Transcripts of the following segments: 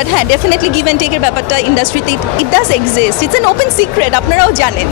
But হ্যাঁ, definitely give and টেকের ব্যাপারটা ইন্ডাস্ট্রিতে it does exist, it's an open secret, আপনারাও জানেন।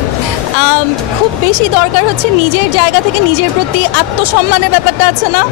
খুব বেশি দরকার হচ্ছে নিজের জায়গা থেকে নিজের প্রতি আত্মসম্মানের ব্যাপারটা আছে না,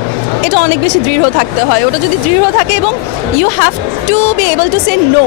এটা অনেক বেশি দৃঢ় থাকতে হয়। ওটা যদি দৃঢ় থাকে এবং you have to be able to say no,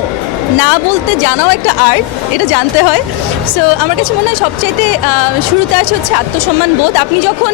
না বলতে জানাও একটা আর্ট, এটা জানতে হয়। সো আমার কাছে মনে হয় সবচাইতে শুরুতে আসে হচ্ছে আত্মসম্মান বোধ। আপনি যখন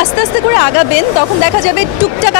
আস্তে আস্তে করে আগাবেন তখন দেখা যাবে টুকটাক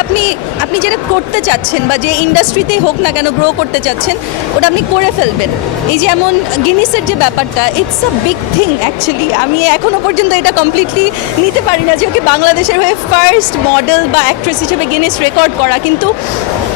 আপনি যেটা করতে চাচ্ছেন বা যে ইন্ডাস্ট্রিতেই হোক না কেন গ্রো করতে চাচ্ছেন ওটা আপনি করে ফেলবেন। এই যেমন গিনিসের যে ব্যাপারটা, it's a big thing actually. আমি এখনও পর্যন্ত এটা কমপ্লিটলি নিতে পারি না যে ওকে বাংলাদেশের হয়ে ফার্স্ট মডেল বা অ্যাক্ট্রেস হিসেবে গিনিস রেকর্ড করা, কিন্তু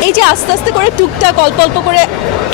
এই যে আস্তে আস্তে করে টুকটাক অল্প অল্প করে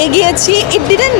এগিয়েছি, ইট ডিডেন্ট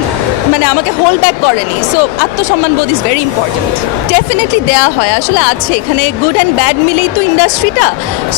মানে আমাকে হোল্ড ব্যাক করেনি। সো আত্মসম্মান বোধ ইজ ভেরি ইম্পর্টেন্ট। ডেফিনেটলি দেওয়া হয়, আসলে আছে এখানে গুড অ্যান্ড ব্যাড মিলেই তো ইন্ডাস্ট্রিটা।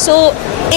সো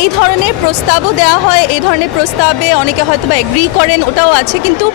এই ধরনের প্রস্তাবও দেওয়া হয়, এই ধরনের প্রস্তাবে অনেকে হয়তো বা এগ্রি করেন, ওটাও আছে। কিন্তু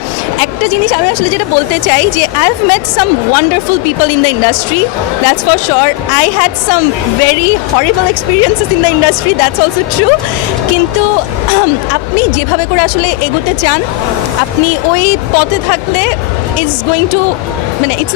একটা জিনিস আমি আসলে যেটা বলতে চাই যে I have mate some wonderful people in the industry, that's for sure. I had some very horrible experiences in the industry, that's also true. কিন্তু আপনি যেভাবে করে আসলে এগোতে চান, আপনি ওই পথে থাকলে it's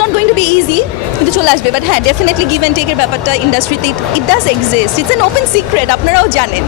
not going to be easy, কিন্তু চলে আসবে। বাট হ্যাঁ, ডেফিনেটলি গিভ অ্যান্ড টেকের ব্যাপারটা ইন্ডাস্ট্রিতে it does exist, it's an open secret, আপনারাও জানেন।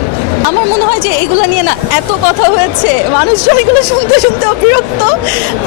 আমার মনে হয় যে এগুলো নিয়ে না এত কথা হয়েছে, মানুষজন এগুলো শুনতে শুনতেও বিরক্ত।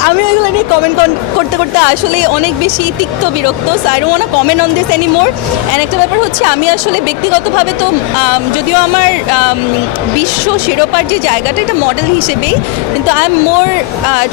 আমি এগুলো নিয়ে কমেন্ট করতে করতে আসলে অনেক বেশি তিক্ত বিরক্ত। So I don't want to comment on this anymore. And একটা ব্যাপার হচ্ছে, আমি আসলে ব্যক্তিগতভাবে তো যদিও আমার বিশ্ব শিরোপার যে জায়গাটা এটা মডেল হিসেবেই, কিন্তু I am more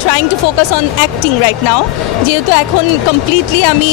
trying to focus on acting right now. যেহেতু এখন কমপ্লিটলি আমি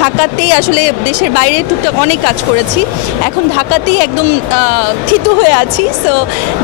ঢাকাতেই, আসলে দেশের বাইরে টুকটাক অনেক কাজ করেছি, এখন ঢাকাতেই একদম থিতু হয়ে আছি। So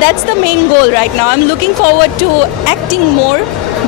that's the main goal right now. I am looking forward to acting more,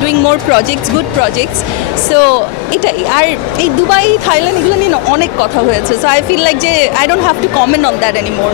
doing more projects, good projects. So এটাই। আর এই দুবাই, থাইল্যান্ড এগুলো নিয়ে অনেক কথা হয়েছে। সো আই ফিল লাইক যে I don't have to comment on that anymore.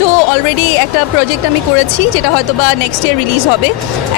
তো already একটা প্রজেক্ট আমি করেছি যেটা হয়তো বা নেক্সট ইয়ার রিলিজ হবে।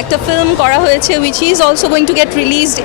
একটা ফিল্ম করা হয়েছে which is also going to get released.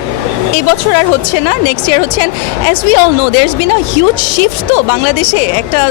এই বছর আর হচ্ছে না, নেক্সট ইয়ার হচ্ছে। And as we all know there is been a huge shift to বাংলাদেশে।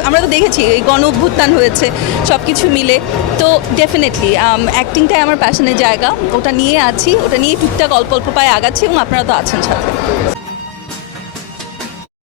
আমরা তো দেখেছি এই গণ অভ্যুত্থান হয়েছে, সব কিছু মিলে। তো ডেফিনেটলি অ্যাক্টিংটাই আমার প্যাশনের জায়গা, ওটা নিয়ে আছি, ওটা নিয়ে টুকটাক অল্প অল্প পায়ে আগাচ্ছি এবং আপনারা তো আছেন সাথে।